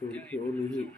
فعله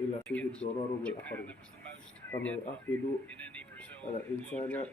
إلا فيه الضرر بالآخرين كما يؤكد الإنسان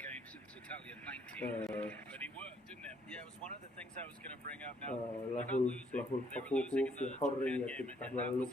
له الحقوق في حرية التملك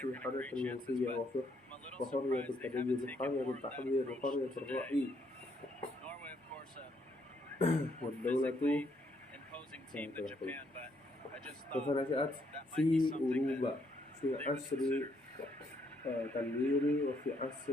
في حرية الملكية وحرية التدين وحرية التعبير وحرية الرأي والدولة فنشأت في أوروبا في عصر تنوير وفي عصر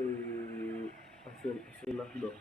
النهضة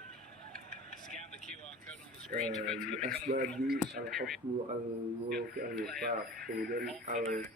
بأسباب الحكم الملوكي المطلق kemudian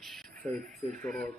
سيطرة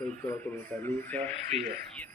الكنيسة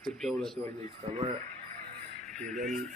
في الدولة والمجتمع kemudiان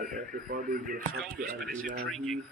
الاعتقاد بالحق الإلهي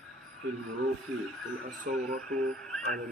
في الملوك الثورة على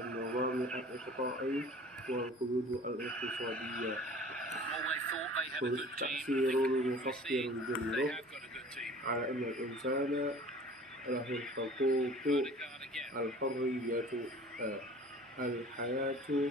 النظام الإقطاعي والقيود الاقتصادية تأثير المفكر الجمهور على أن الإنسان له الحقوق الحرية الحياة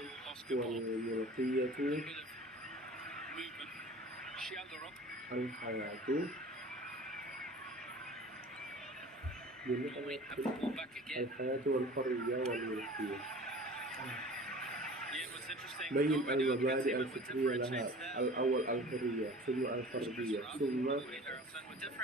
والملكية الحياة والحرية والملكية بين المبادئ الفطرية لها الأول الحرية ثم الفردية ثم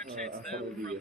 الفردية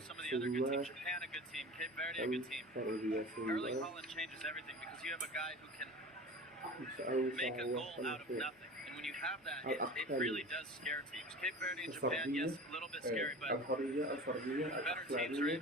الحرية الفردية الأخلاقية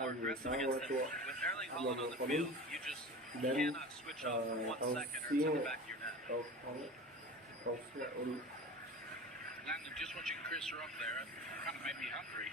المساواة أمام القانون dan Landon, just watching Chris Rock there, it kind of made me hungry.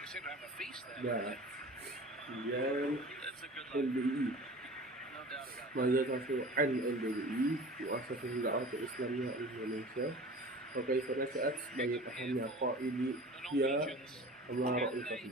We seem to have a feast there. That's a good LDI. ماذا تعرف عن LDI مؤسسة الدعوة الإسلامية الإندونيسية وكيف نشأت بين أهم قائديها وما رأيك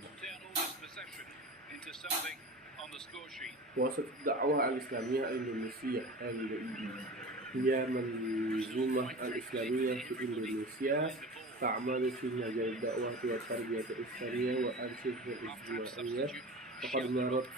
مؤسسة الدعوة الإسلامية الإندونيسية LDI هي منظومة الإسلامية في إندونيسيا تعمل في مجال الدعوة والتربية الإسلامية والأنشطة الاجتماعية وقد مرت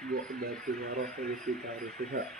بعدة مراحل في تاريخها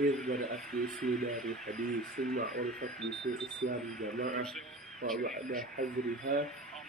إذ بدأت باسم دار الحديث ثم عرفت باسم إسلام الجماعة وبعد حظرها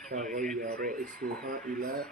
تغير اسمها إلى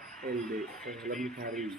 لمكاري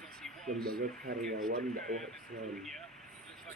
lembaga karyawan dakwah Islam.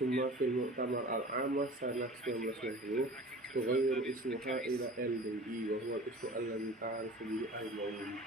ثم في المؤتمر العام سنة 1990 تغير اسمها إلى LDI وهو الاسم الذي تعرف به اليوم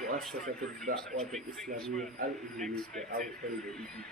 مؤسسة الدعوة الإسلامية الإندونيسية أو LDI.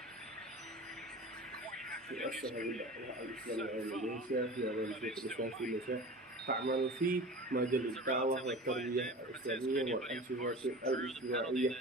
مؤسسة الدعوة الإسلامية الإندونيسية هي منظومة الإسلام في إندونيسيا تعمل في مجال الدعوة والتربية الإسلامية والأنشطة الاجتماعية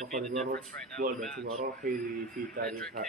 وقد مرت بعدة مراحل في تاريخها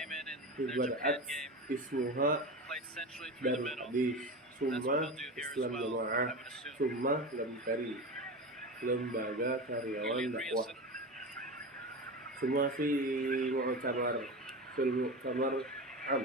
إذ بدأت اسمها دار الحديث ثم إسلام جماعة ثم لمكاري lembaga karyawan dakwah ثم في المؤتمر عام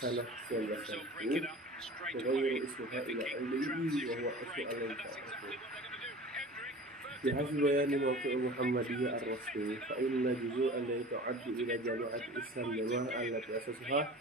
سنة 1990 تغير اسمها إلى LDI وهو اسم الذي تعرفه. بحسب بيان موقع المحمدية الرسمي فإن الجزء الذي تعد إلى جماعة الإسلام جماعة التي أسسها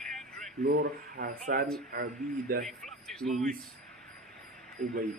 نور حسن عبيدة لويس عبيدة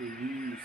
لويس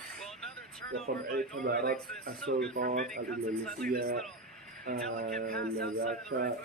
وقد اعتبرت السلطات الإندونيسية آنذاك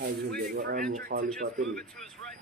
هذه الجماعة مخالفة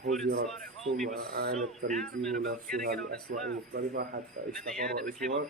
حذرت ثم أعادت تنظيم نفسها بأسماء مختلفة حتى استقر اسمها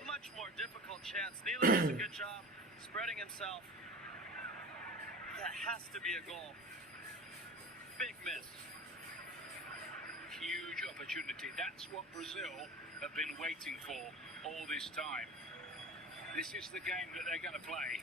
Huge opportunity. That's what Brazil have been waiting for all this time. This is the game that they're going to play,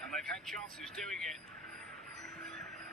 and they've had chances doing it.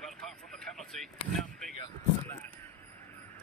Well, apart from the penalty, none bigger than that.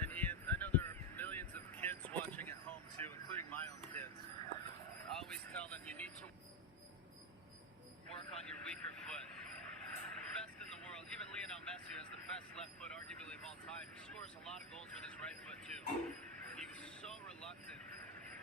And Ian, I know there are millions of kids watching at home too, including my own kids. you need to work on your weaker foot. Best in the world, even Lionel Messi has the best left foot arguably of all time. He scores a lot of goals with his right foot too. He was so reluctant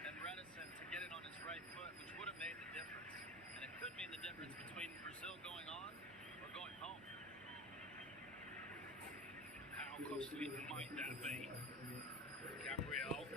and reticent to get it on his right foot, which would have made the difference. And it could mean the difference between Brazil going on or going home. How costly might that be? Gabriel.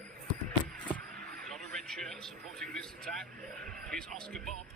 Got a red shirt supporting this attack. Here's Oscar Bob.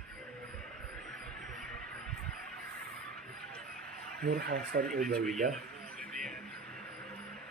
Nur Hasan Ubaidah.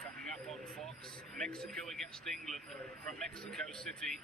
Coming up on Fox, Mexico against England from Mexico City.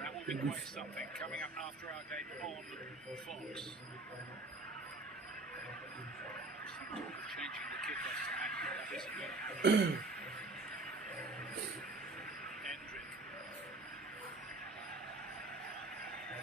That will be quite something coming up after our game on Fox. Changing the kickoff time. That isn't going to happen. Hendrick.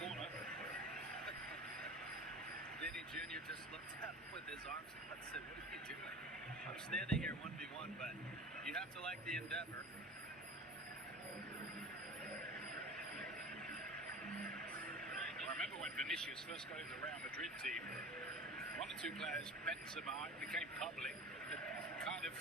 Corner. Vinny Jr. just looked at him with his arms up and said, "What are you doing? I'm standing here 1v1, but you have to like the endeavor." I remember when Vinicius first got in the Real Madrid team, one or two players, Benzema, became public, kind of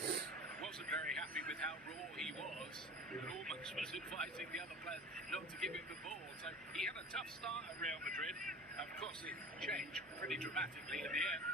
wasn't very happy with how raw he was, and almost was advising the other players not to give him the ball. So he had a tough start at Real Madrid. Of course, it changed pretty dramatically in the end.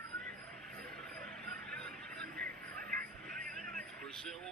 Brazil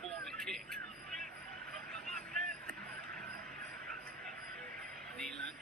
corner kick.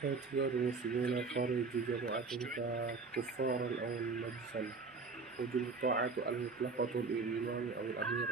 اعتبار المسلمين خارج جماعتهم ككفارا أو نجسا. وجوب الطاعة المطلقة للإمام أو الأمير.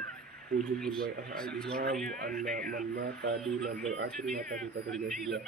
وجوب البيعة على الإمام وأن من مات دون بيعة مات بقتل الجاهلية.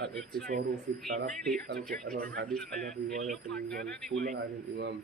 الاقتصار في التلقي القرآن والحديث على الرواية المنقولة عن الإمام.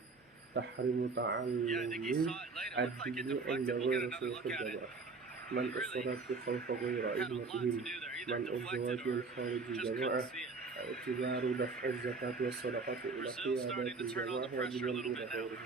تحريم تعلم الدين عند غير شيوخ الجماعة. من الصلاة خلف غير أئمتهم. من الزواج من خارج الجماعة. اعتبار دفع الزكاة والصدقات إلى قيادات الجماعة واجبا دون غيرهم.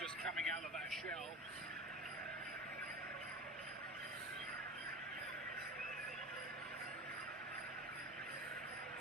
Just coming out of that shell.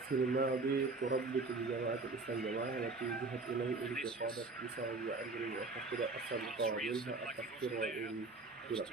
في الماضي تربط الجماعة الإسلام جماعة التي وجهت إليه انتقادات بسبب أمر وتقدر أثر منها التفكير والانطلاق.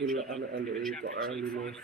إلا أن الذي تعلم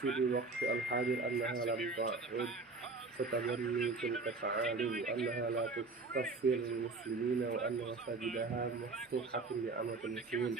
في الوقت الحاضر أنها لم تعد فتبني تلك التعاليم وأنها لا تكفر المسلمين وأن مساجدها مفتوحة لعامة المسلمين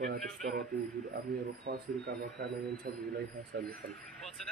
ولا تشترط وجود أمير خاص كما كان ينسب إليها سابقا.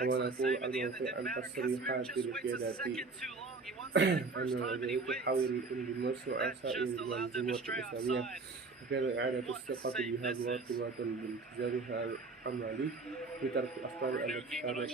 ونقول الموقع عن تصريحات القيادات أن الذي تحاول الاندماج مع سائر المنظومات الإسلامية وكان إعادة الثقة بها مرتبطة بالتزامها العملي بترك الأفكار التي كانت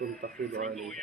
تنتقد عليه.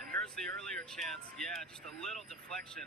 And here's the earlier chance. Yeah, just a little deflection.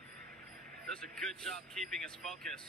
Does a good job keeping his focus.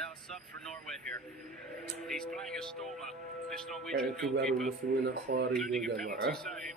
Now a sub for Norway here. He's playing a stormer. This Norwegian اعتبار goalkeeper. المسلمين خارج الجماعة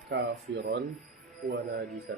كافرا وناجسا.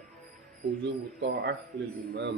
وجوب الطاعة للإمام.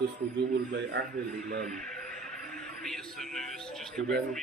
وجوب البيعة للإمام. إذن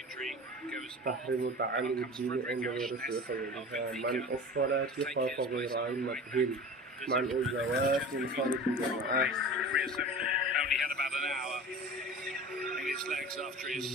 تحريم تعلم الدين عند غير شيوخها. منع الصلاة خلف غير أئمتهم. منع الزواج من خارج الجماعة. Only had about an hour in his legs after his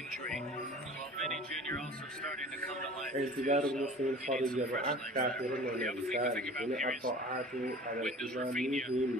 injury. Well, Vinny Jr. also starting to come to life. اعتبار المسلمين خارج الجماعة كافرا ونجسا. هنا الطاعات على إمامهم.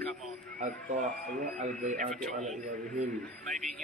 الطاعة والبيعة على إمامهم.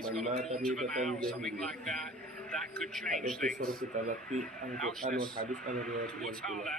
من مات ميتة جاهلية. الاقتصار في تلقي القرآن والحديث عن الرواية المنقولة.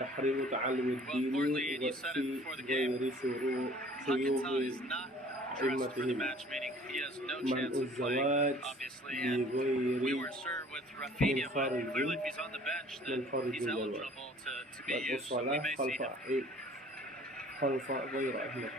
تحريم تعلم الدين في غير شيوخ أئمتهم. منع الزواج بغير من خارج الجماعة. منع الصلاة خلف غير أئمتهم.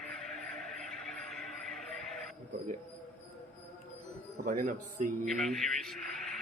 وبعدين بالصين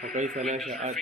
وكيف نشأت.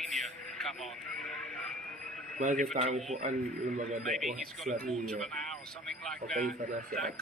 ماذا تعرف عن المبادئ الإسلامية وكيف نشأت؟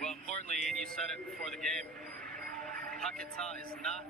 Well, importantly, and you said it before the game, Paquetá is not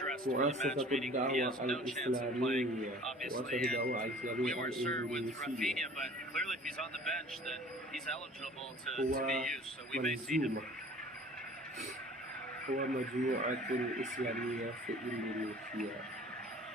dressed for the match, مؤسسة meaning he الدعوة has no chance of playing, الإسلامية obviously. مؤسسة الدعوة And we الإسلامية weren't sure with الإندونيسية Rafinha, but clearly if he's on the bench, then he's eligible to هو be used. So we may see him. منظومة هو مجموعة إسلامية في إندونيسيا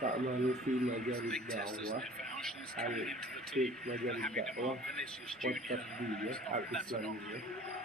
تعمل في مجال Big test, isn't الدعوة it, for Arsenal is coming into the في team. مجال Having a الدعوة Mark Vinicius Jr. والتربية That's not الإسلامية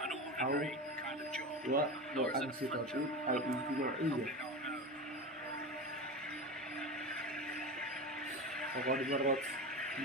an أو ordinary kind of job. والأنشطة الاجتماعية. Probably not, no. وقد مرت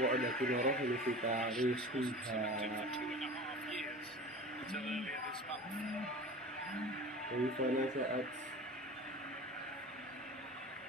بعدة مراحل في Arsenal wasn't تاريخها selected for 2.5 years until earlier this month. كيف نشأت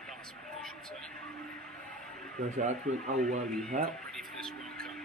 Last month, I should say. نشأت من أولها Got ready for this World Cup.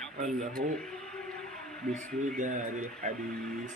Now, أنه باسم دار الحديث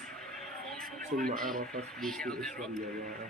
ثم عرفت باسم اسم الجماعة.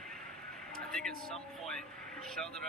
I think at some point, Sheldon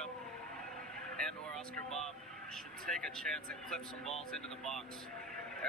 and or Oscar Bob should take a chance and clip some balls into the box.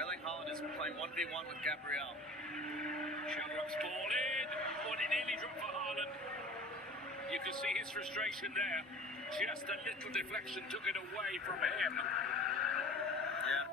Erling Haaland is playing 1v1 with Gabriel. Sheldrup's ball in. Oh, it nearly dropped for Haaland. You can see his frustration there. Just a little deflection took it away from him. Yeah.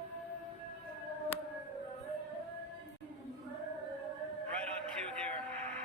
Right on cue here.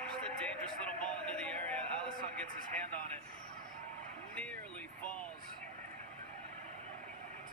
Just a dangerous little ball into the area. Alisson gets his hand on it. Nearly falls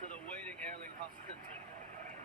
to the waiting Erling Haaland.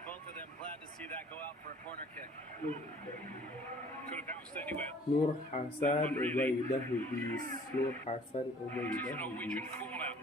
Both of them glad to see that go out for a corner kick. Could have bounced anywhere. نور حسن عبيدة هديس نور حسن It is عبيدة a Norwegian هديس call out.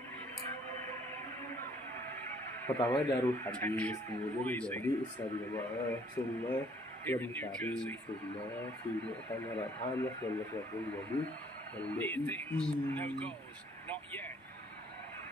pertama Darul Hadis kemudian menjadi Islam Jamaah Summa Yamtari Summa Fi Mu'tamarat Am 1980 jadi Near things. No goals. Not yet.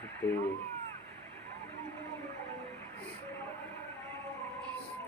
betul.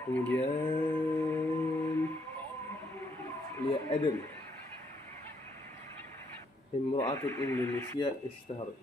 Kemudian Lia Eden Imra'atul Indonesia ishtaharat.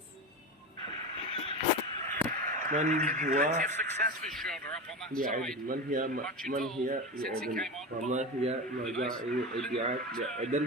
من هو Success with shoulder up on that Lia side. Eden من هي Lia Eden وما هي مجاعي ادعاء Lia Eden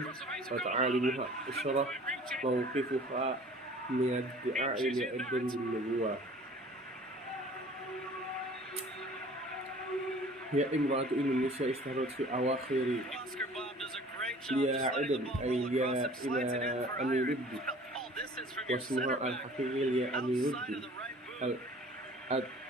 وتعاليمها اشرح موقفها من ادعاء Lia Eden بالنبوة. هي امرأة إندونيسيا اشتهرت في أواخر Oscar Bob does a great job Lia just letting Eden the ball أي roll Lia across him, slides it إلى in for أمير iron. الدين All distance from your واسمها center back. الحقيقي Lia أمير Outside الدين of the right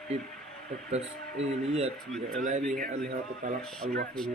boot. التسعينية بإعلانها أنها تتلقى الوحي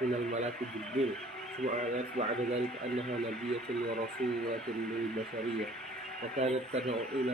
من الملاك جبريل ثم أعلنت بعد ذلك أنها نبية ورسولة للبشرية وكانت تدعو إلى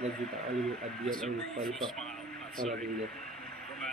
مزج تعاليم الأديان المختلفة على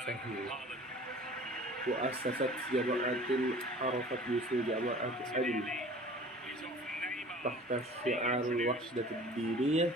صحيح. وأسست جماعة عرفت باسم جماعة عدن تحت شعار الوحدة الدينية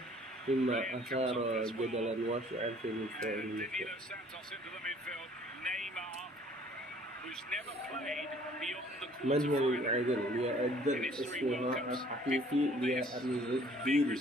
مما أثار جدلا واسعا في مجتمع المسلم. من هي ليا عدن؟ ليا عدن اسمها الحقيقي ليا أمير الدين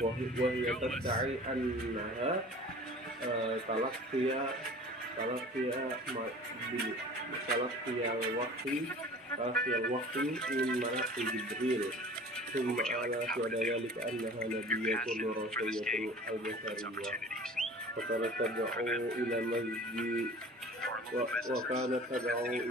وهي وهي تدعي أنها تلقي الوحي من ملاك جبريل ثم أعلنت بعد ذلك أنها نبية ورسولة البشرية وكانت تدعو إلى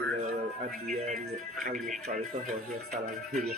الأديان المختلفة وهي سلامية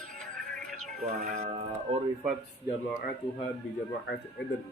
وعرفت جماعتها بجماعة عدن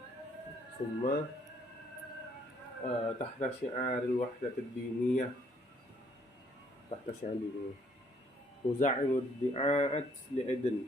ثم تحت شعار الوحدة الدينية وزعم ادعاءات لعدن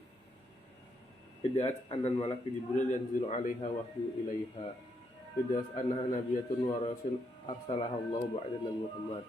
ادعت أن الملك جبريل ينزل عليها وحي إليها ادعت أنها نبية ورسول أرسلها الله بعد النبي محمد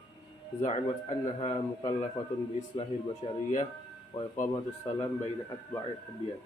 زعمت أنها مكلفة بإصلاح البشرية وإقامة السلام بين أتباع الأديان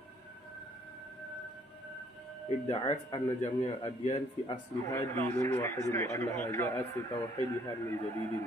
ادعت أن جميع الأديان في أصلها دين واحد وأنها جاءت لتوحيدها من جديد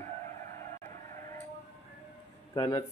كانت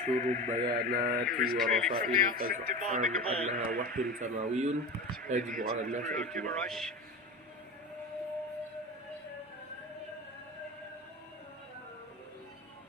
منشور البيانات والرسائل تزعم أنها وحي سماوي يجب على الناس اتباعه.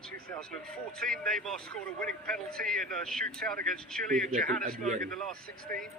2014, Neymar scored a winning penalty in a shootout against Chile in Johannesburg in the last 16.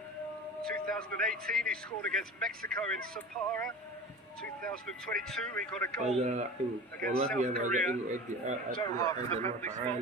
2018, he scored against Mexico in Sapara. 2022, he got a goal against South Korea. Doha for the penalty spot.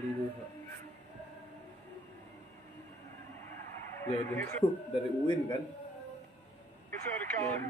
Dari UIN kan? It's Odegaard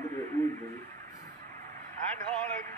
and Haaland,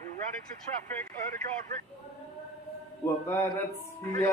who ran into traffic. Odegaard وكانت هي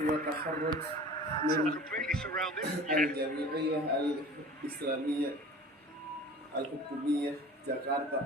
وتخرج من الجمعية الإسلامية الحكومية جاkarta.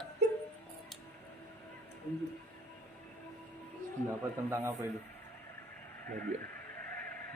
Pendapat tentang apa itu?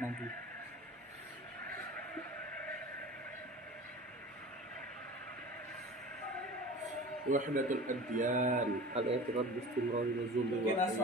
Nanti. وحدة الأديان الاعتقاد باستمرار نزول الوحي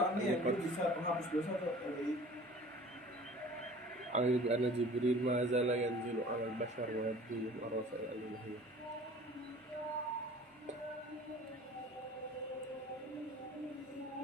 بأن جبريل ما زال ينزل على البشر ويبدو الرسائل الإلهية.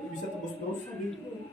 Bisa terus gitu.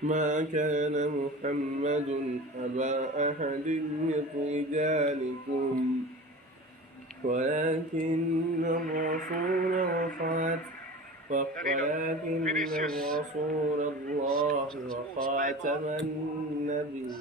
ما كان محمد أبا أحد من رجالكم ولكن الرسول الله وخاتم النبيين.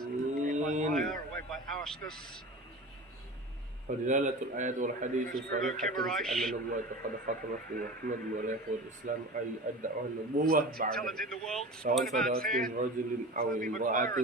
فدلالة الآيات والحديث صريحة في أن النبوة قد ختمت بمحمد ولا يقول الإسلام أي أدعى النبوة بعد سواء صدرت من رجل أو امرأة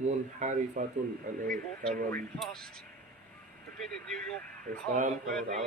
منحرفة عن الكمال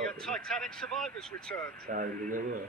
الإسلام كما تعلم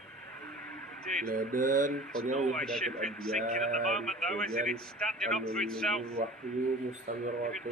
لدن قناة وحدة الأديان الوحي مستمرة. A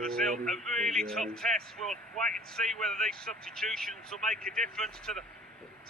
really tough test. We'll wait and see whether these substitutions will make a difference to the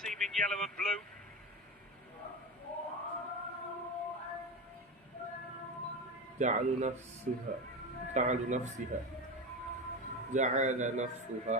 team in yellow and blue. جعل نفسها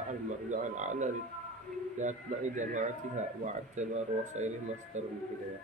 المرجع الأعلى لأتباع جماعتها واعتبار وسائل مصدر الهداية.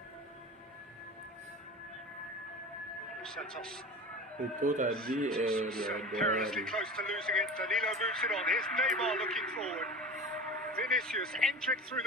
Itu tadi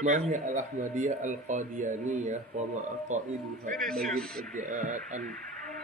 ما هي الأحمدية القاديانية وما عقائدها بين الادعاءات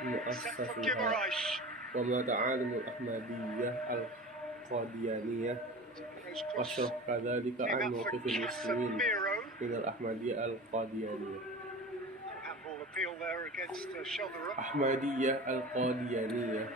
المؤسسها وما تعالم الأحمدية القاديانية واشرح كذلك عن موقف المسلمين من الأحمدية القاديانية. أحمدية القاديانية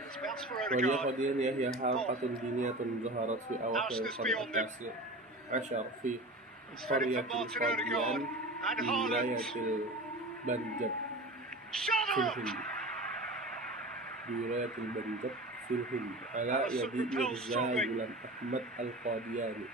وهي قاديانية هي حركة دينية ظهرت في أواخر القرن التاسع عشر في قرية القاديان بولاية البنجاب في الهند على يد ميرزا غلام أحمد القادياني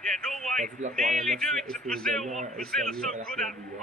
وتطلق على نفسها اسم الجماعة الإسلامية الأحمدية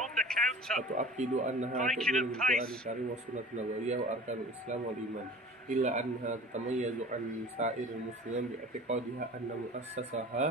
وتؤكد أنها تؤمن بالقرآن الكريم والسنة النبوية وأركان الإسلام والإيمان إلا أنها تتميز عن سائر المسلمين باعتقادها أن مؤسسها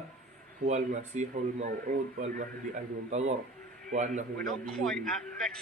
هو المسيح الموعود والمهدي المنتظر وأنه نبي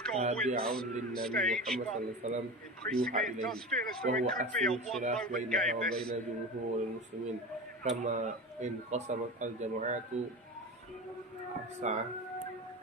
تابع للنبي محمد صلى الله عليه وسلم يوحى إليه وهو أصل الخلاف بينها وبين جمهور المسلمين كما انقسمت الجماعات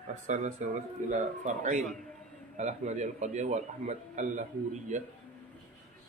السنة إلى فرعين الأحمدية القادية والأحمد اللاهورية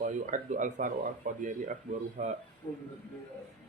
ويعد الفرع القادياني أكبرها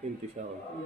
انتشارا.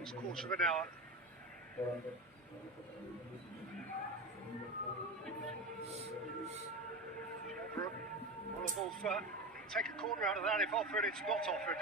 It's quarter of an hour. On the ball for take a corner out of that if offered. It's not offered.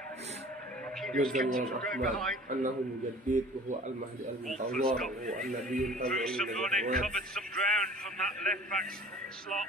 Marquinhos ميرزا kept غلام it from going أحمد behind. أنه مجدد وهو المهدي المنتظر وهو النبي Through some running, الكريم. covered some ground from that left back slot.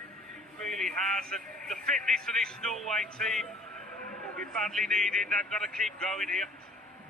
Really has, and the fitness of this Norway team will be badly needed. They've got to keep going here,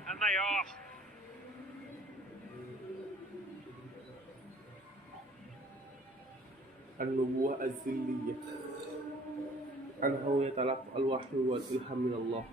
and they are. النبوة الزلية أنه يتلقى الوحي والإلهام من الله.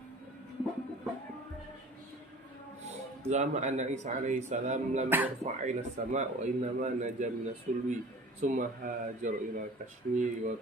زعم أن عيسى عليه السلام لم يرفع إلى السماء وإنما نجا من السلو ثم هاجر إلى كشمير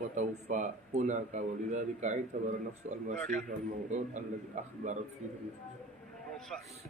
وتوفى هناك ولذلك اعتبر نفس المسيح الموعود الذي أخبرت فيه النصوص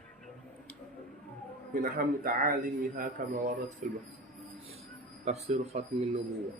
من أهم تعاليمها كما ورد في البحث. تفسير ختم النبوة.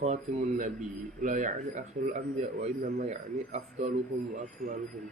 خاتم النبي لا يعني آخر الأنبياء وإنما يعني أفضلهم وأكملهم،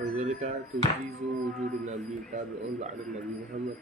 ولذلك تجيز وجود النبي تابع بعد النبي محمد.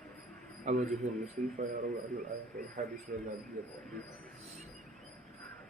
أما جمهور المسلمين فيرون أن الآيات والأحاديث النبي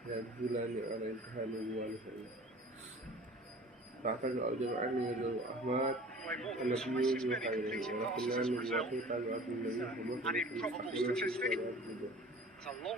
يدلان على انتهاء نبوته. فاعتقد الجماعة أن يجوز أحمد النبي يوحى إليه ولكن نبوته تابعة للنبي محمد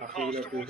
أخيرته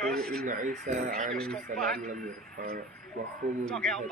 تقول إن عيسى عليه السلام لم يرفع. مفهوم الجهاد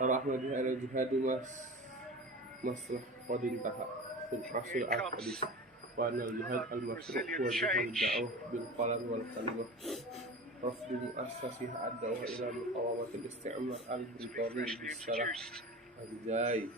ترى أحمد أن الجهاد مصلح قد انتهى في العصر الحديث، وأن الجهاد المشروع هو جهاد الدعوة بالقلم والكلمة، رفض مؤسسها الدعوة إلى مقاومة الاستعمار البريطاني بالسلاح الجاي.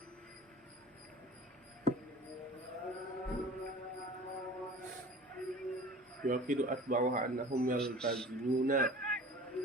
يؤكد أتباعها أنهم يلتزمون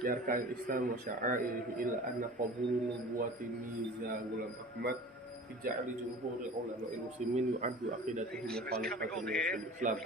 بأركان الإسلام وشعائره، إلا أن قبول نبوة ميرزا غلام أحمد في جعل جمهور علماء المسلمين يعد عقيدتهم مخالفة للإسلام،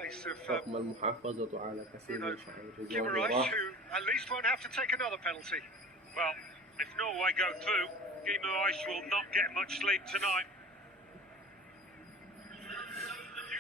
رغم المحافظة على كثير من شعائر الظاهرة. Well, if Norway go through, Guimaraes will not get much sleep tonight.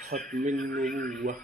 ختم النبوة.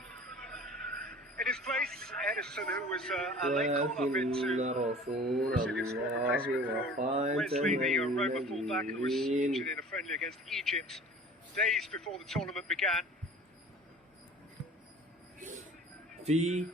In his place, Edison, who was a late call-up into رسول الله وخاتم Wesley, the Roma fullback who was injured in a friendly against Egypt days before the tournament began. في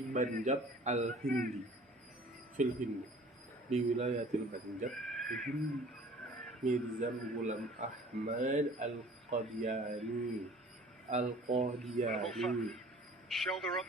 بنجاب الهندي في الهند بولاية البنجاب الهند ميرزا غلام أحمد القادياني. Shoulder up.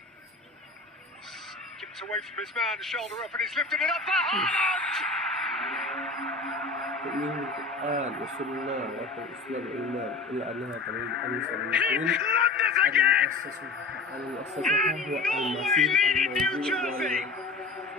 Skipped away from his man, shoulder up, and he's lifted it up for Haaland! تؤمن القرآن والسنة والإسلام والإيمان إلا أنها تريد أن He blunders again! And Norway lead in New Jersey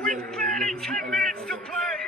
with barely 10 minutes to play!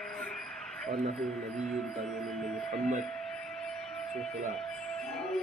وأنه نبي كان من محمد.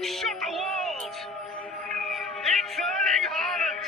Shut the world! It's Erling Haaland!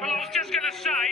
Well, I was just going to say,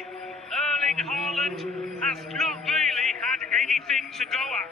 Erling Haaland has not really had anything to go at.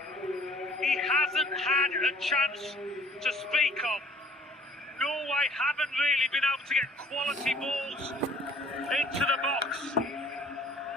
He hasn't had a chance to speak of. Norway haven't really been able to get quality balls into the box.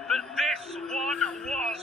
But this one was,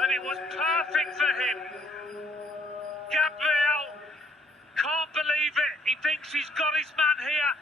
and it was perfect for him. Gabriel can't believe it. He thinks he's got his man here,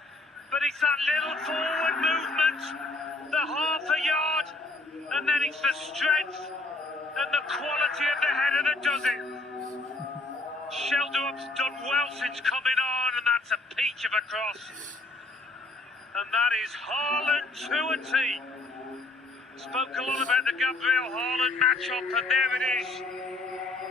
but it's that little forward movement, the half a yard, and then it's the strength and the quality of the header that does it. Sheldrup's done well since coming on, and that's a peach of a cross. And that is Haaland to a T. Spoke a lot about the Gabriel Haaland matchup, and there it is.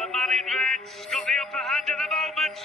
The man in red's got the upper hand at the moment.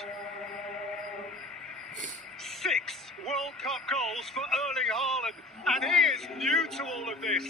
6 World Cup goals for Erling Haaland, and he is new to all of this.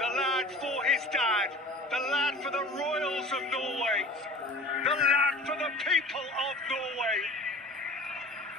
The lad for his dad, the lad for the Royals of Norway, the lad for the people of Norway.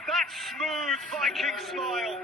That smooth Viking smile.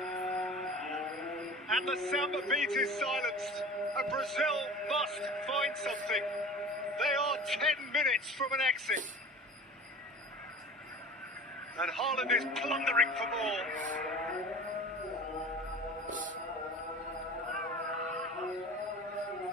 And the samba beat is silenced, and Brazil must find something. They are 10 minutes from an exit. And Haaland is plundering for more.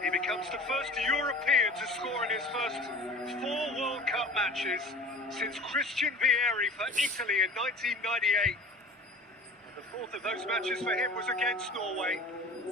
He becomes the first European to score in his first 4 World Cup matches since Christian Vieri for Italy in 1998. And the 4th of those matches for him was against Norway.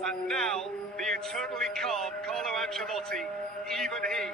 And now, the eternally calm Carlo Ancelotti, even he,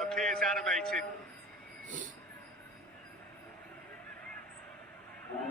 appears animated.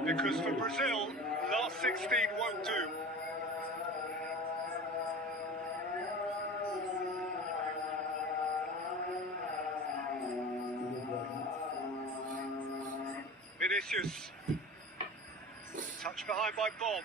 Because for Brazil, last 16 won't do. Vinicius. Touch behind by Bob.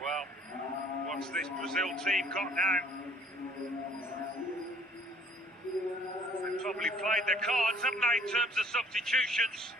Well, what's this Brazil team got now? They've probably played their cards, haven't they, in terms of substitutions?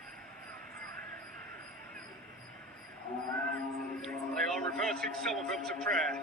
They are reversing some of them to prayer.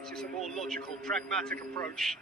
This is a more logical, pragmatic approach.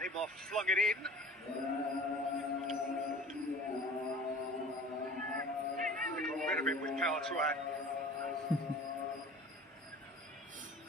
Neymar flung it in. They got rid of it with power to add.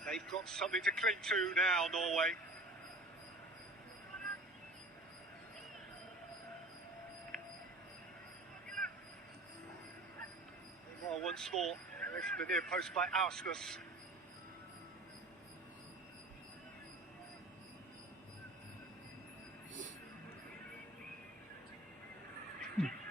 They've got something to cling to now, Norway. Neymar once more, away from the near post by Ausnus.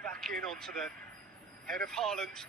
Back in onto the head of Haaland.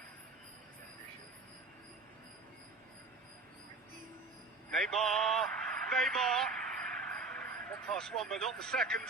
Neymar. 1+1, but not the second.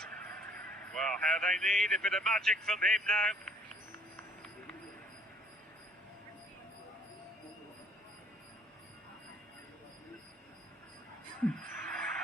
Well, how they need a bit of magic from him now.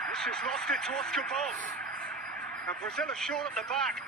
This has lost it to Oscar Bob. And Brazil are short at the back.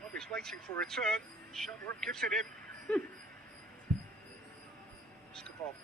Bob is waiting for a return. Shadrup gives it him. Oscar Bob.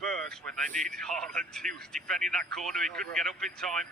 Berg. When they needed Haaland, he was defending that corner, he couldn't get up in time.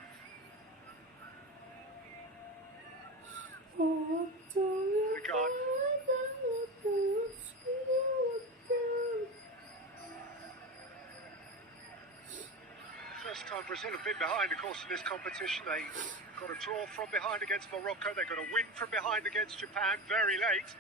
Regard. First time Brazil have been behind, of course, in this competition. They got a draw from behind against Morocco. They got a win from behind against Japan very late.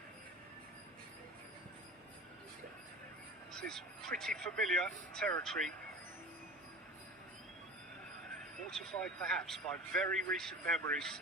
This is pretty familiar territory. Mortified perhaps by very recent memories.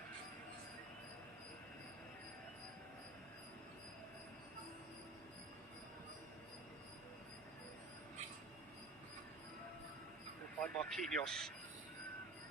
By Marquinhos.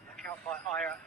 Back out by Aya.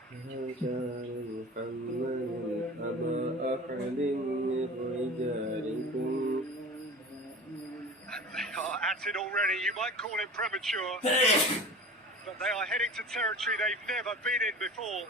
They are at it already. You might call it premature. But they are heading to territory they've never been in before.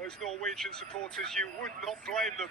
Those Norwegian supporters, you would not blame them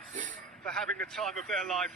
for having the time of their life.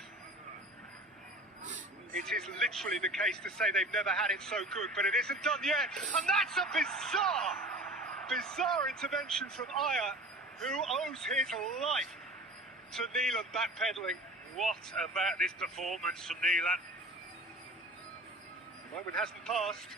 It is literally the case to say they've never had it so good, but it isn't done yet. And that's a bizarre intervention from Aya, who owes his life to Neelan backpedaling. What about this performance from Neelan? The moment hasn't passed.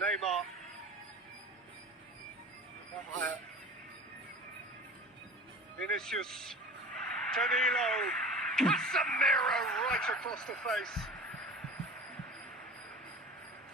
Neymar. Vinicius. Danilo. Casemiro right across the face.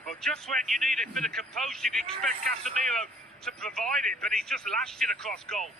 Well, just when you need a bit of composure, you'd expect Casemiro to provide it, but he's just lashed it across goal.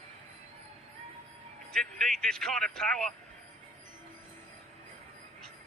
He didn't need this kind of power.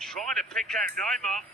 He's trying to pick out Neymar.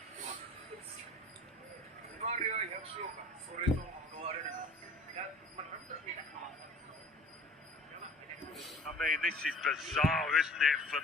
I mean, this is bizarre, isn't it, from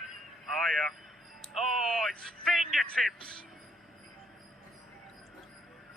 Aya? Oh, it's fingertips!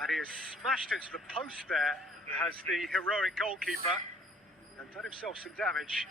And he has smashed into the post there as the heroic goalkeeper and done himself some damage.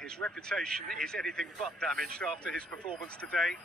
His reputation is anything but damaged after his performance today.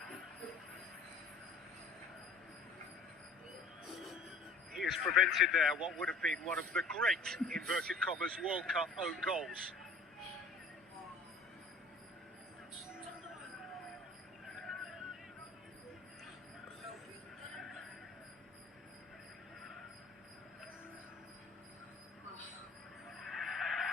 He has prevented there what would have been one of the great, inverted commas, World Cup own goals.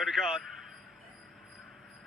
Odegaard.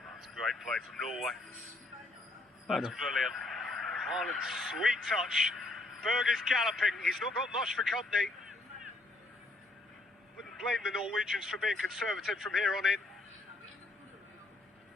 That's a great play from Norway. That's brilliant. Haaland's sweet touch. Berg is galloping. He's not got much for company. Wouldn't blame the Norwegians for being conservative from here on in.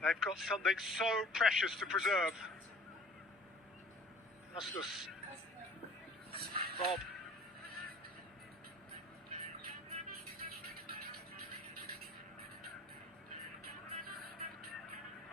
They've got something so precious to preserve. Rasmus. Bob.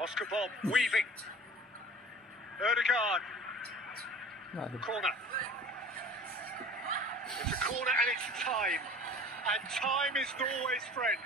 Oscar Bob weaving. Odegaard. Corner. It's a corner and it's time. And time is Norway's friend.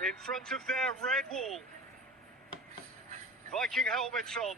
In front of their red wall. Viking helmets on.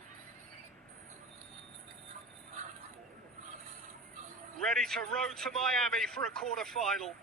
Ready to row to Miami for a quarter-final.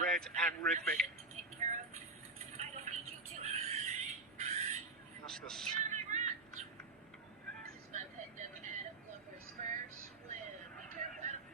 Red and rhythmic. Rasmus.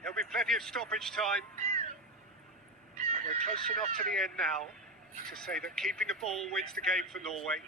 There'll be plenty of stoppage time. We're close enough to the end now to say that keeping the ball wins the game for Norway.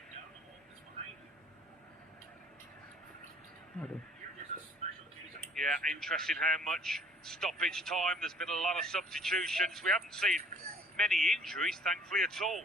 Yeah, interesting how much stoppage time. There's been a lot of substitutions. We haven't seen many injuries, thankfully, at all.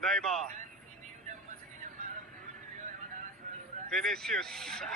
Neymar. Vinicius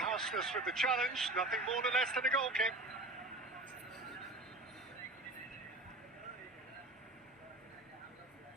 ousted us with the challenge, nothing more nor less than a goal kick.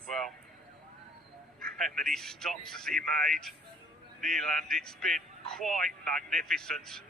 Well, how many stops has he made? Neil, it's been quite magnificent.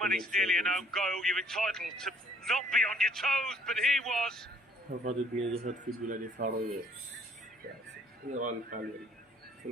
When it's nearly an own goal, you're entitled to not be on your toes, but he was.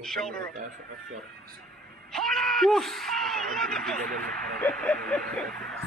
Shoulder up. Haaland! Oh, wonderful!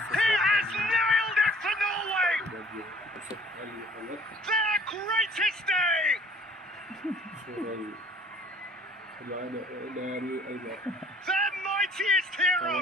He has nailed it for Norway! Their greatest day! Their mightiest hero!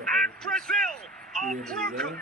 And Brazil are broken!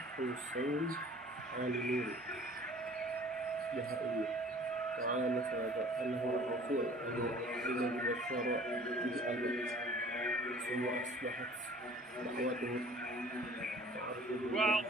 Well,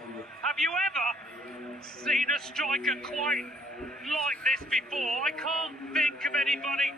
have you ever seen a striker quite like this before? I can't think of anybody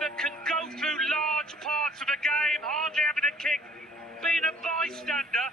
that can go through large parts of a game, hardly having a kick, being a bystander,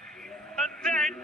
and then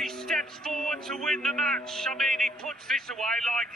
he steps forward to win the match. I mean, he puts this away like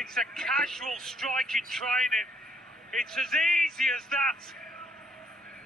it's a casual strike in training. It's as easy as that.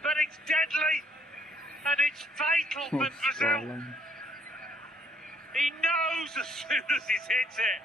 But it's deadly. And it's fatal for Brazil. He knows as soon as he's hit it.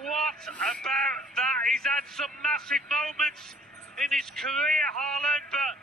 What about that? He's had some massive moments in his career, Haaland, but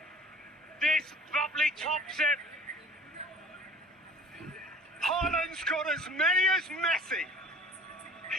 this probably tops it. Haaland's got as many as Messi.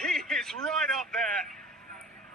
He is right up there.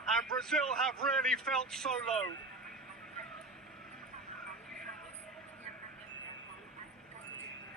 And Brazil have really felt so low.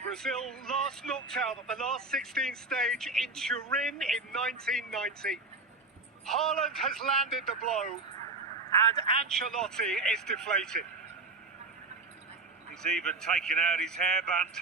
Brazil last knocked out at the last 16 stage in Turin in 1990. Haaland has landed the blow. And Ancelotti is deflated. He's even taken out his hairband.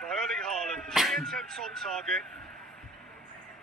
For Erling Haaland, 3 attempts on target,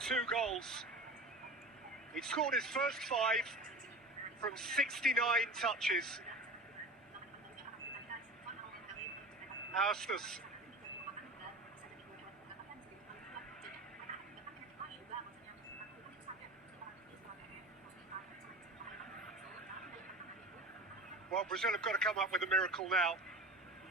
2 goals. He scored his first 5 from 69 touches. Austus. Well, Brazil have got to come up with a miracle now.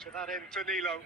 To that end, Danilo.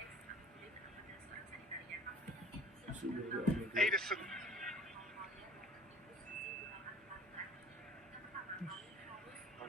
Ederson.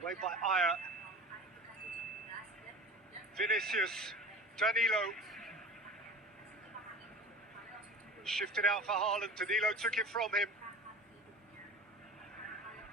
Away by Aya. Vinicius. Danilo. Shifted out for Haaland. Danilo took it from him.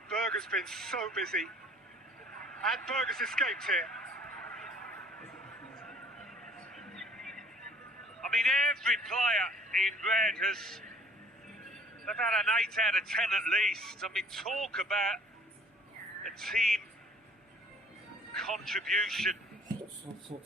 Berger's been so busy. And Berger's escaped here. I mean, every player in red they've had an 8 out of 10 at least. I mean, talk about a team contribution.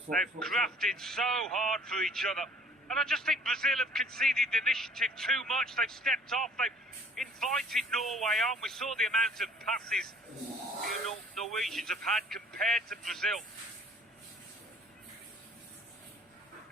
They've grafted so hard for each other. And I just think Brazil have conceded the initiative too much. They've stepped off. They've invited Norway on. We saw the amount of passes the Norwegians have had compared to Brazil.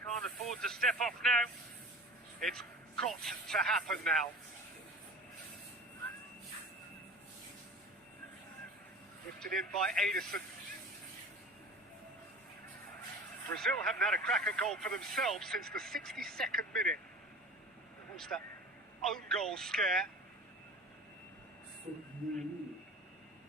Can't afford to step off now. It's got to happen now. Lifted in by Ederson. Brazil haven't had a cracker goal for themselves since the 62nd minute. It was that own goal scare.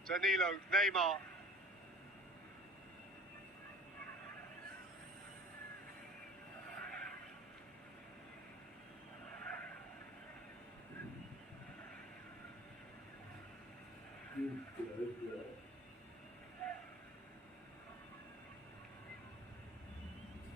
Danilo, Neymar.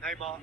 Neymar,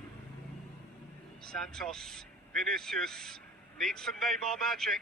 Santos, Vinicius, needs some Neymar magic.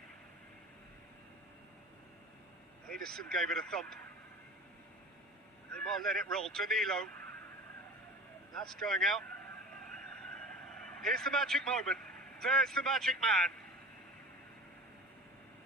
Ederson gave it a thump. Neymar let it roll, Danilo. That's going out. Here's the magic moment. There's the magic man.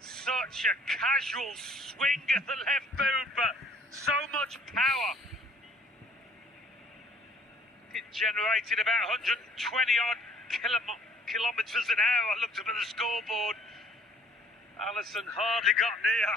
Such a casual swing at the left boot, but so much power. It generated about 120 odd kilometres an hour. I looked up at the scoreboard. Alisson hardly got near.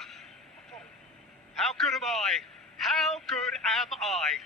How good am I? How good am I?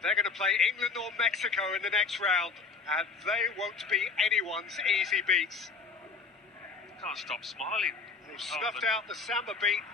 They're going to play England or Mexico in the next round, and they won't be anyone's easy beats. Can't stop smiling. They've snuffed out the samba beat.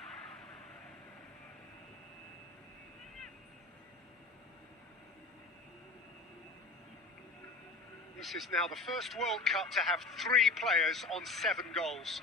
This is now the first World Cup to have 3 players on 7 goals.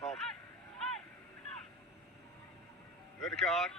Bob. Ødegaard.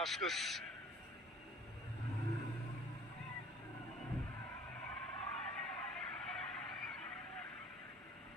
Austus.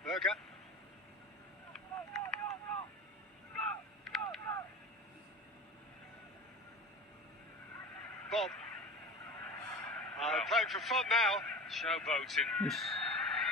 Berger. Bob. Playing for fun now. Showboating.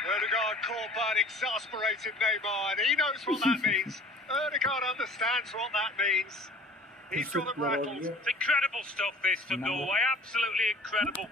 Ødegaard caught by an exasperated Neymar, and he knows what that means. Ødegaard understands what that means. He's got them rattled. It's incredible stuff, this, from Norway. Absolutely incredible.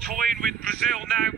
Toying with Brazil now.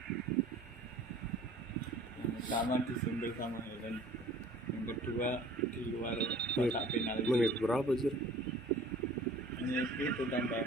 Sama di single sama Helen. Yang kedua di luar kotak penalti. Menit berapa sih? Itu tambah.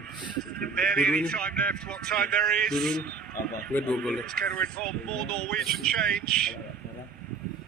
Barely any time left. What time there is? Apa? Enggak 2 gol. It's going to involve more Norwegian change.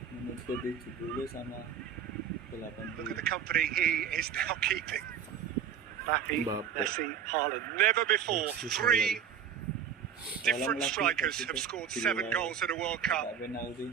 Menit ke-70 sama Look at the company he is now keeping. Mbappe, Mbappe. Messi, Haaland. Never before 3 Different strikers have scored 7 goals at a World Cup. Penalti.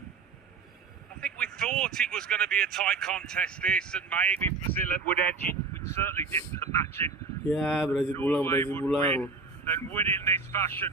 I think we thought it was going to be a tight contest, this, and maybe Brazil would edge it. We certainly didn't imagine Ya, Brazil pulang, Norway Brazil would pulang. win and win in this fashion.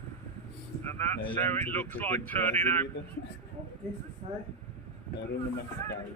And that's Nah, how yang it looks cukup like turning out. Brazil itu Oke, selesai. baru menang sekali.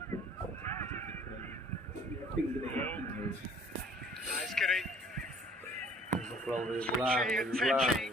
Nice getting Brazil pulang, Chi and Tenchi.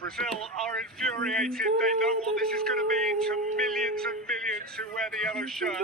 Brazil are infuriated. They know what this is going to mean to millions and millions who wear the yellow shirt.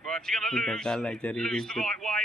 But if you're going to Udah kalah cari lose the ribut. right way,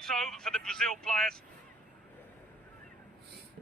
it's over for the Brazil players.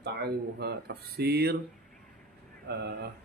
تعالوا تفسير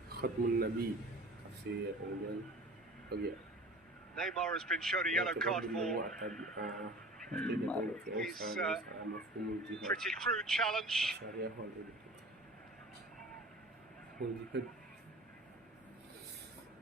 ختم النبي تفسير بقي Neymar has been shown a yellow card for مفهوم الجهاد pretty crude challenge.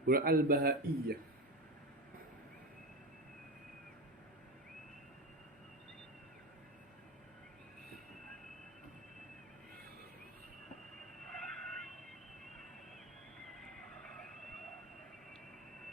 والبهائية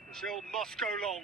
Brazil must go long.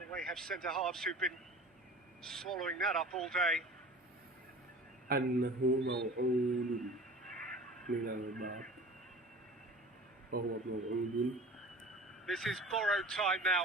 Norway have centre halves who've been swallowing that up all day. أنه موعود من الباب وهو موعود This is borrowed time now.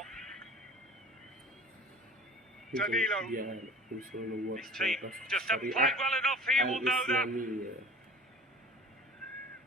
Danilo. His team just haven't played well enough. He will know that.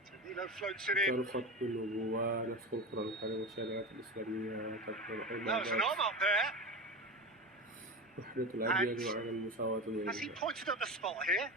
Danilo floats it in. ترفض النبوة نسخ القرآن الكريم والشريعة الإسلامية تقبل That was an arm up there. وحدة الأديان وعلى المساواة Has he بينها. pointed at the spot here?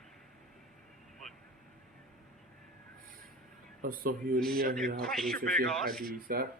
الصهيونية هي فلسفة حديثة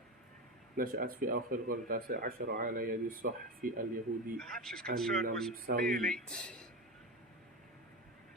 نشأت في أواخر القرن التاسع عشر على يد الصحفي اليهودي Perhaps his concern was النمساوي merely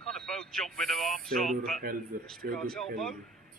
Kind of both jumped with their arms up, تيودور but هيلزر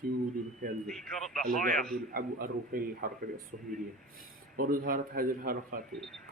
he got up the الذي higher. يعد الأب الروحي للحركة الصهيونية. وقد ظهرت هذه الحركات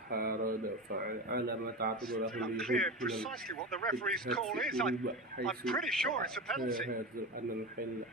كردفع على ما تعرض له اليهود clear من precisely what the referee's call is. I'm pretty sure it's a penalty, هيلزر أن الحل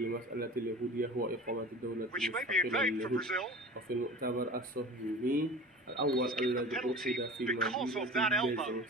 لمسألة اليهودية هو إقامة الدولة which may be in المستقلة vain for لليهود. Brazil. وفي المؤتمر الصهيوني الأول الذي عقد في because of that مدينة elbow.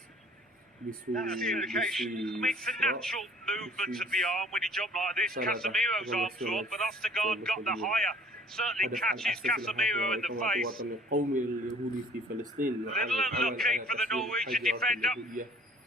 بيزنس That's the indication. I mean, it's a natural movement of the arm when you jump like this. Casemiro's arms are up, but Ostergaard got the higher. Certainly catches Casemiro in the face. القومي اليهودي في فلسطين. Little unlucky for the Norwegian defender.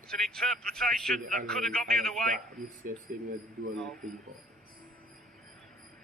It's an interpretation that could have gone the other way.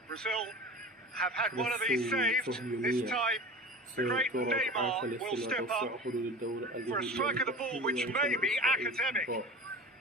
Brazil have had one of these saved. This time, the great Neymar will step up for a strike of the ball which may be academic.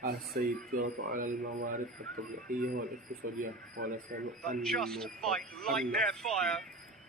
السيطرة على الموارد الطبيعية والاقتصادية ولا But just might light their fire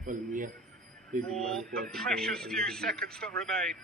والمياه for the precious few seconds that remain.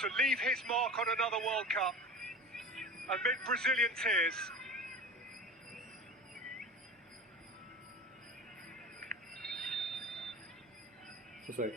To leave his mark on another World Cup amid Brazilian tears. Selesai.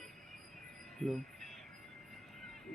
Belum.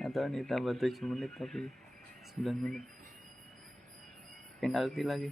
Atau nih tambah 7 menit tapi 9 menit. Penalti lagi.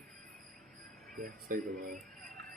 Ya, saya kemana?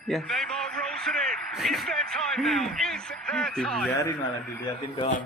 Ya. Neymar rolls it in. Is their time now? Is their time? Dibiarin malah diliatin doang.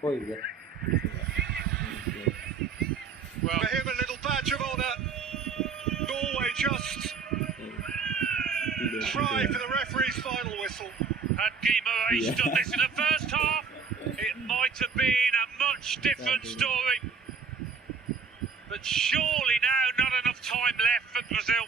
Oh iya. Well, For him, a little badge of honour. Norway just try for the referee's final whistle. had Guimaraes done this in the first half, it might have been a much different story. But surely now not enough time left for Brazil.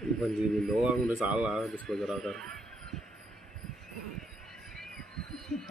Bukan Jimin doang, udah salah, udah pergerakan.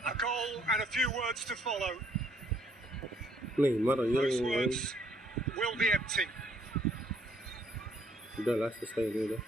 A goal and a few words to follow. Neymar aja Those yang main. words will be empty. Udah lah, selesai ini udah.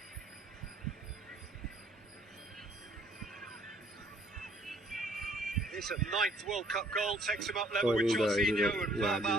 His 9th World Cup goal takes him up level with ini udah Jorginho and jadi. Varma,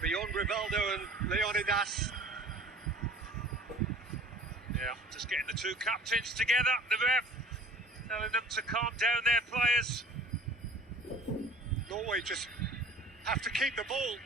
beyond Rivaldo and Leonidas. Yeah, just getting the two captains together, the ref telling them to calm down their players. Norway just have to keep the ball.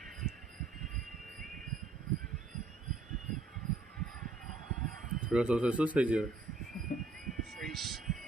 Udah selesai aja.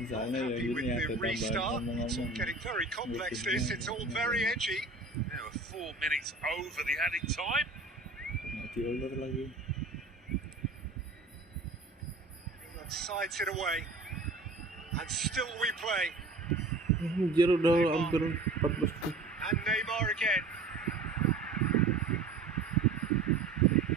Misalnya ya Happy with gini, ada the tambahan restart. It's all ngomong-ngomong. getting very complex. This. It's all very edgy. Now 4 minutes over the added time. Nggak diulur lagi. England sides it away, and still we play. Anjir udah hampir 14 menit. And Neymar again.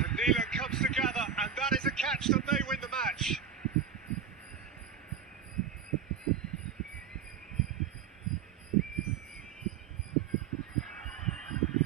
And Milan comes together, and that is a catch that may win the match.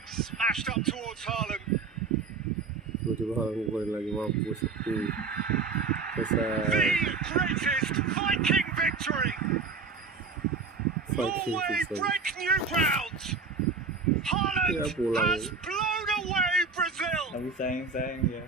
Smashed up towards Haaland. Gue coba hal ngumpulin lagi, mampus. Selesai. The greatest Viking victory. Norway break new ground. Haaland Ya, pulang. has blown away Brazil. Tapi sayang ya.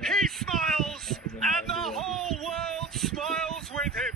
He smiles, and the whole world smiles with him.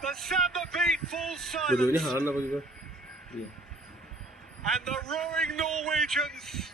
The samba beat falls Dua-duanya silent, Haaland apa juga? Iya. and the roaring Norwegians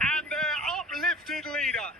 and their uplifted leader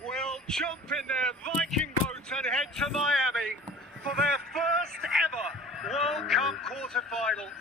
will jump in their Viking boat and head to Miami for their first ever World Cup quarter-final.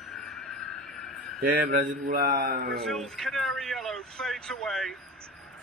Brazil pulang. Brazil's canary yellow fades away.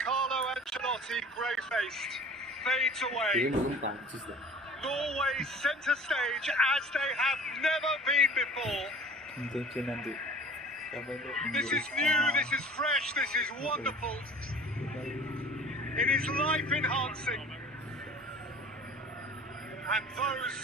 Carlo Ancelotti, grey-faced, fades Ini away. belum Prancis dah. Norway centre stage as they have never been before. Itu nanti. Apa itu? This is new, this is fresh, this is wonderful. It is life-enhancing. And those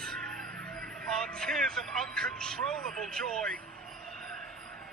are tears of uncontrollable joy.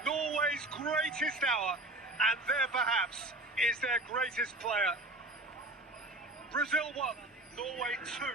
Norway's greatest hour, and there perhaps is their greatest player. Brazil 1, Norway 2.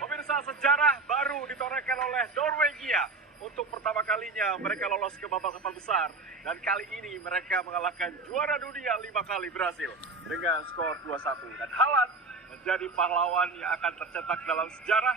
Pemirsa, sejarah baru ditorehkan oleh Norwegia. Untuk pertama kalinya mereka lolos ke babak 8 besar. Dan kali ini mereka mengalahkan juara dunia 5 kali Brasil dengan skor 2-1. Dan Haaland menjadi pahlawan yang akan tercetak dalam sejarah.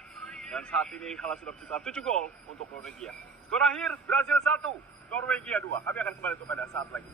Dan saat ini Haaland sudah mencetak 7 gol untuk Norwegia. Skor akhir, Brasil 1, Norwegia 2. Kami akan kembali untuk pada saat lagi.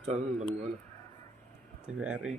Soalnya nonton mana? TVRI.